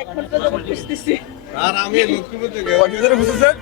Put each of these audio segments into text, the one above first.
এক ঘন্টা যাবত খুঁজতেছি। আর আমি লক্ষ্মীপুর থেকে কয়দিন ধরে খুঁজেছেন?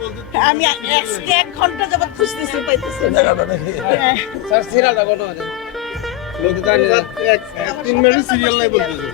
আমি আজকে 1 ঘন্টা যাবত খুঁজতেছি, পাইতেছি না। জায়গাটা দেখি। হ্যাঁ। তিন মিনিট সিরিয়াল নাই বলতেছে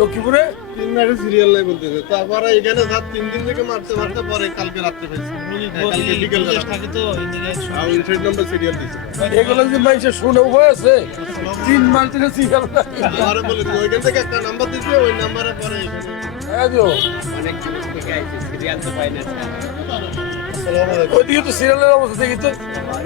লক্ষ্মীপুরে 3 মিনিট সিরিয়াল নাই বলতেছে তারপরে এখানে 3 দিন থেকে মারতে মারতে পরে কালকে রাত্রে পাইছি কালকে বিকেল বেলা থাকে তো আর ইনসাইড নাম্বার সিরিয়াল দিছে এগুলো যদি মানুষের শুনে উপায় আছে 3 মাস থেকে সিরিয়াল আমারে বলে ওইখান থেকে একটা নাম্বার দিছে ওই নাম্বারে পরে এখানে অনেক দূর থেকে আইছে সিরিয়াল তো পাই না আসসালামু আলাইকুম ওইদিকে তো সিরিয়ালের অবস্থা দেখি তো।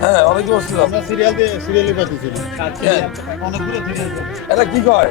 হ্যাঁ অনেক বসছিল। আমরা সিরিয়ালে পাঠিয়েছিলাম অনেক দূরে থেকে এটা কি কয়?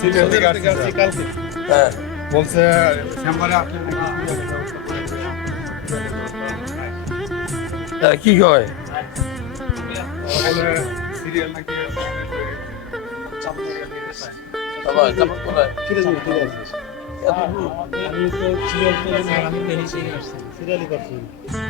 সিরিয়াল থেকে আসছে কালকে হ্যাঁ বলছে চেম্বারে আসলে এটা কি কয়? সিরিয়াল নাকি বাবা চাপা কোথায়? কিরে তুমি ঠিক আছে এত দূর? আমি তো সিরিয়াল করে আমি বেরিয়ে আসছি সিরিয়ালই করছি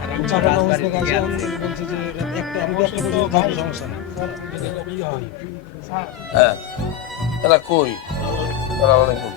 আর আমি রাজবাড়ি থেকে আসছি বলছে যে একটা আমি একটা করে যাবো সমস্যা না হ্যাঁ এটা কই? আসসালামু আলাইকুম।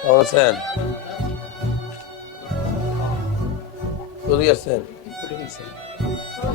কেমন আছেন? চলে আসছেন?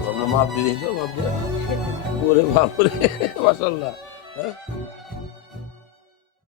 আমরা মাপ দিয়ে দিই তো, মাপ দিয়ে। ওরে বাপরে মাশাআল্লাহ। হ্যাঁ